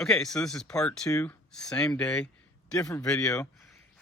Okay, so this is part 2, same day, different video.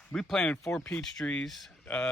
We planted 4 peach trees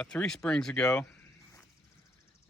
3 springs ago,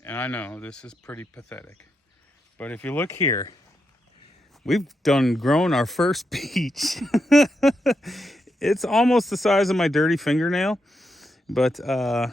and I know this is pretty pathetic, but if you look here, we've grown our first peach. It's almost the size of my dirty fingernail, but I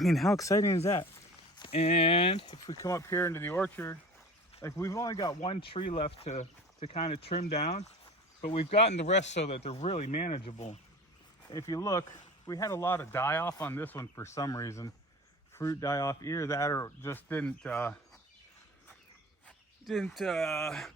mean, how exciting is that? And if we come up here into the orchard, like, we've only got 1 tree left to kind of trim down, but we've gotten the rest so that they're really manageable. If you look, we had a lot of die off on this one for some reason. Fruit die off, either that or just didn't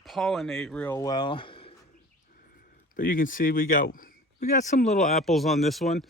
pollinate real well. But you can see we got some little apples on this one.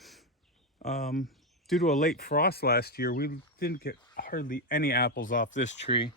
Due to a late frost last year, we didn't get hardly any apples off this tree.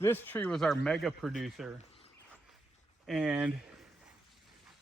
This tree was our mega producer, and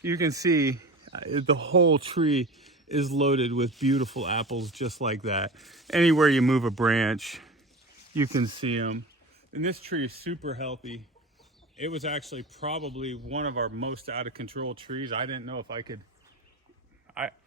you can see the whole tree is loaded with beautiful apples just like that. Anywhere you move a branch, you can see them. And this tree is super healthy. It was actually probably one of our most out of control trees. I didn't know if I could,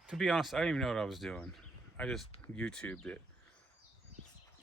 to be honest, I didn't even know what I was doing. I just YouTubed it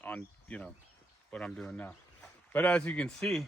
on, what I'm doing now. But as you can see,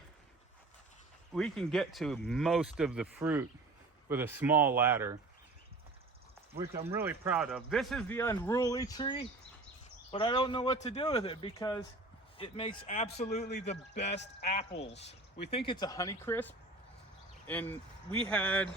we can get to most of the fruit with a small ladder, which I'm really proud of. This is the unruly tree, but I don't know what to do with it because it makes absolutely the best apples. We think it's a Honeycrisp, and we had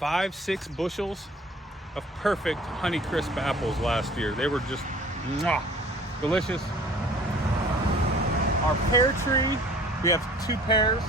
5-6 bushels of perfect Honeycrisp apples last year. They were just delicious. Our pear tree, we have 2 pears.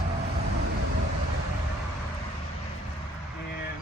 And,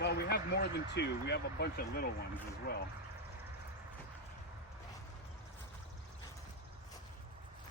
well, we have more than 2. We have a bunch of little ones as well.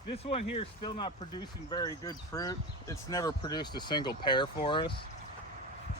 This one here is still not producing very good fruit. It's never produced a single pear for us.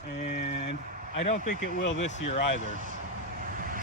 And I don't think it will this year either.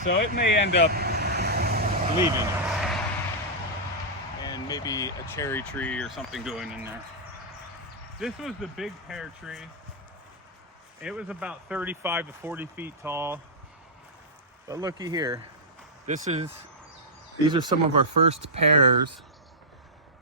So it may end up leaving us. And maybe a cherry tree or something going in there. This was the big pear tree. It was about 35 to 40 feet tall. But looky here. These are some of our first pears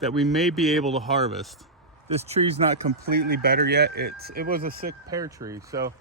that we may be able to harvest. This tree's not completely better yet. It was a sick pear tree, so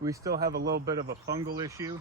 we still have a little bit of a fungal issue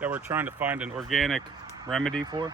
that we're trying to find an organic remedy for.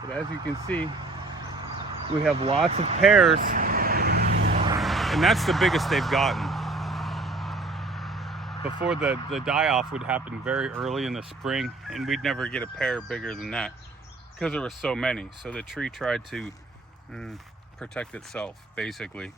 But as you can see, we have lots of pears, and that's the biggest they've gotten. Before the die-off would happen very early in the spring, and we'd never get a pear bigger than that because there were so many. So the tree tried to protect itself, basically.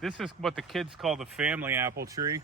This is what the kids call the family apple tree.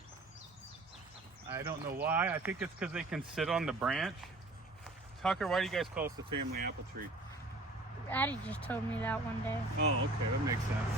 I don't know why. I think it's because they can sit on the branch. Tucker, why do you guys call this the family apple tree? Daddy just told me that one day. Oh, okay, that makes sense.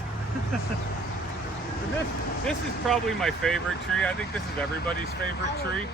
This is probably my favorite tree. I think this is everybody's favorite tree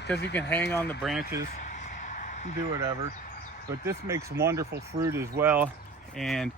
because you can hang on the branches and do whatever. But this makes wonderful fruit as well. And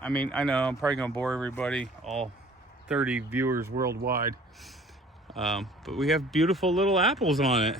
I mean, I know I'm probably gonna bore everybody, all 30 viewers worldwide. But we have beautiful little apples on it.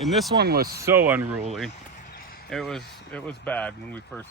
And this one was so unruly. It was bad when we first,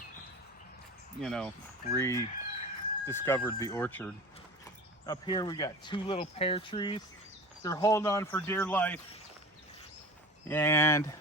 rediscovered the orchard. Up here we got 2 little pear trees. They're holding on for dear life. And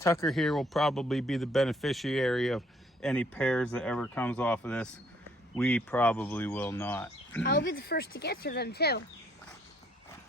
Tucker here will probably be the beneficiary of any pears that ever comes off of this. We probably will not. I'll be the first to get to them too.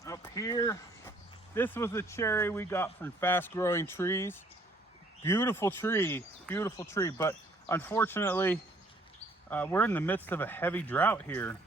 Up here, this was a cherry we got from Fast Growing Trees. Beautiful tree, but unfortunately, we're in the midst of a heavy drought here.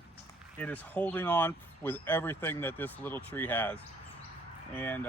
It is holding on with everything that this little tree has. And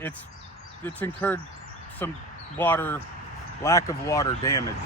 it's incurred some lack of water damage.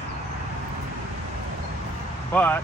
But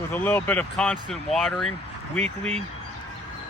with a little bit of constant watering weekly,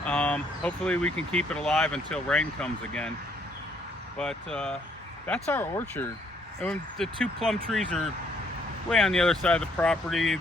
hopefully we can keep it alive until rain comes again. But that's our orchard. And the 2 plum trees are way on the other side of the property,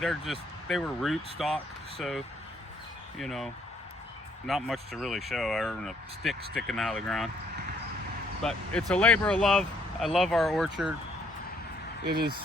they were root stock, so, you know, not much to really show, other than a stick sticking out of the ground. But it's a labor of love. I love our orchard. It is,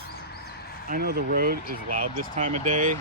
I know the road is loud this time of day,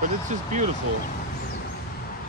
but it's just beautiful.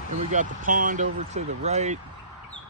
And we got the pond over to the right,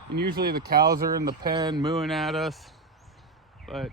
and usually the cows are in the pen mooing at us, but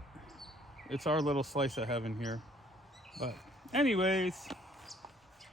it's our little slice of heaven here. But anyways,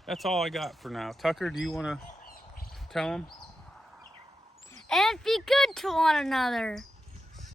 that's all I got for now. Tucker, do you want to tell them? And be good to one another.